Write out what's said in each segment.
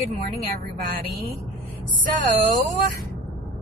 Good morning, everybody. So,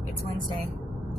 it's Wednesday,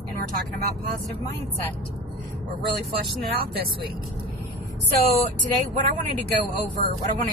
and we're talking about positive mindset. We're really fleshing it out this week. So, today, what I wanted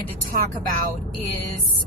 to talk about is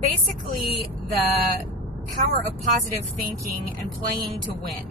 basically the power of positive thinking and playing to win.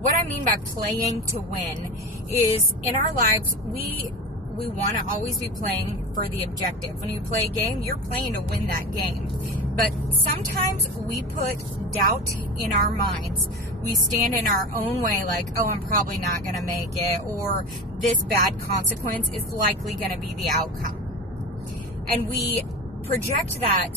What I mean by playing to win is in our lives, we want to always be playing for the objective. When you play a game, you're playing to win that game. But sometimes we put doubt in our minds. We stand in our own way like, oh, I'm probably not going to make it, or this bad consequence is likely going to be the outcome. And we project that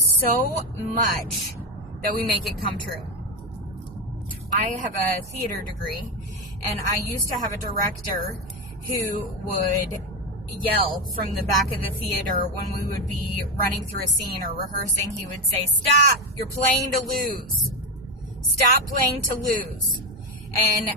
so much that we make it come true. I have a theater degree, and I used to have a director who would yell from the back of the theater when we would be running through a scene or rehearsing. He would say, "Stop, you're playing to lose. Stop playing to lose." And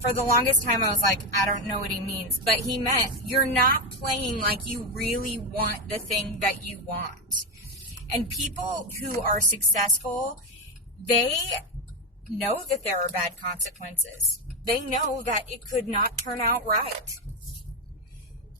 for the longest time I was like, I don't know what he means, but he meant you're not playing like you really want the thing that you want. And people who are successful, they know that there are bad consequences. They know that it could not turn out right.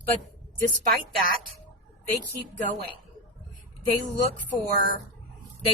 But despite that, they keep going. They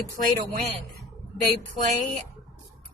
play to win. They play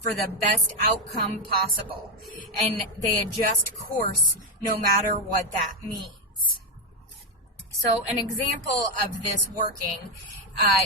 for the best outcome possible. And they adjust course no matter what that means. So an example of this working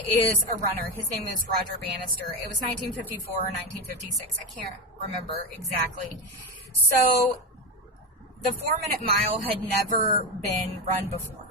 is a runner. His name is Roger Bannister. It was 1954 or 1956. I can't remember exactly. So the 4-minute mile had never been run before.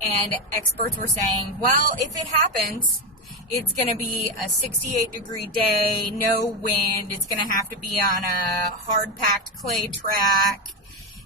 And experts were saying, well, if it happens, it's going to be a 68-degree day, no wind. It's going to have to be on a hard-packed clay track.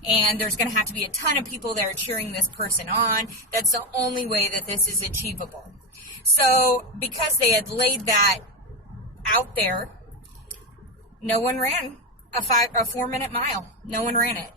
And there's going to have to be a ton of people there cheering this person on. That's the only way that this is achievable. So because they had laid that out there, no one ran a 4-minute mile. No one ran it.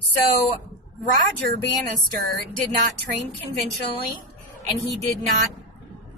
So Roger Bannister did not train conventionally, and he did not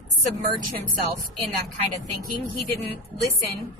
submerge himself in that kind of thinking. He didn't listen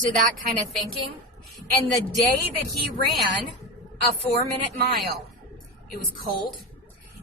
to that kind of thinking. And the day that he ran a 4-minute mile, it was cold,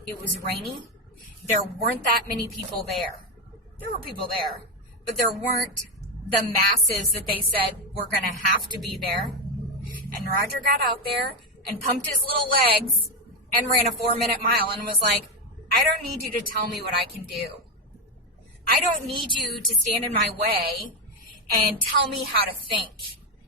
it was rainy, there weren't that many people there. There were people there, but there weren't the masses that they said were going to have to be there. And Roger got out there and pumped his little legs and ran a 4-minute mile and was like, I don't need you to tell me what I can do. I don't need you to stand in my way and tell me how to think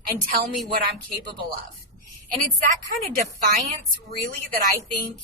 and tell me what I'm capable of. And it's that kind of defiance, really, that I think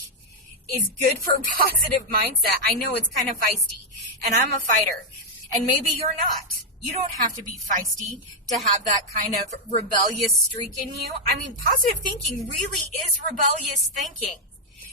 is good for positive mindset. I know it's kind of feisty, and I'm a fighter. And maybe you're not. You don't have to be feisty to have that kind of rebellious streak in you. I mean, positive thinking really is rebellious thinking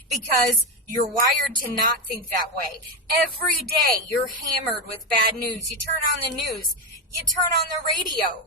because you're wired to not think that way. Every day you're hammered with bad news. You turn on the news. You turn on the radio.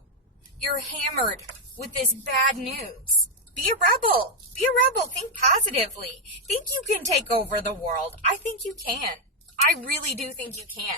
You're hammered with this bad news. Be a rebel. Be a rebel. Think positively. Think you can take over the world. I think you can. I really do think you can.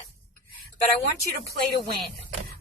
But I want you to play to win.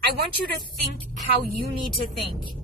I want you to think how you need to think.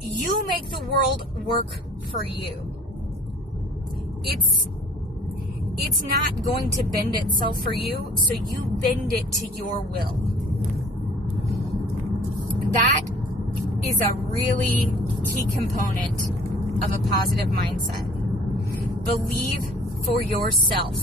You make the world work for you. It's not going to bend itself for you, so you bend it to your will. That is a really key component of a positive mindset. Believe for yourself.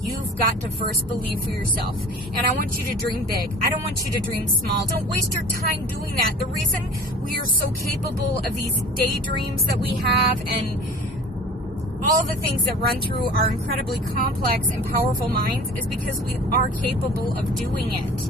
You've got to first believe for yourself. And I want you to dream big. I don't want you to dream small. Don't waste your time doing that. The reason we are so capable of these daydreams that we have and all the things that run through our incredibly complex and powerful minds is because we are capable of doing it.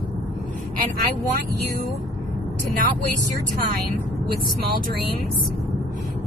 And I want you to not waste your time with small dreams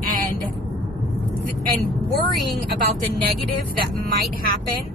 and worrying about the negative that might happen.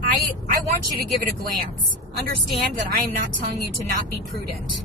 I want you to give it a glance. Understand that I am not telling you to not be prudent.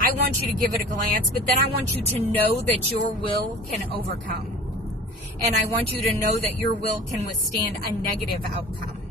I want you to give it a glance, but then I want you to know that your will can overcome. And I want you to know that your will can withstand a negative outcome.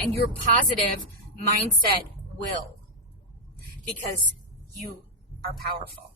And your positive mindset will. Because you are powerful.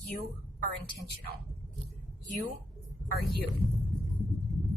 You are intentional. You are you.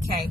Okay?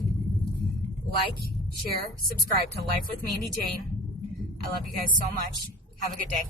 Like, share, subscribe to Life with Mandy Jane. I love you guys so much. Have a good day.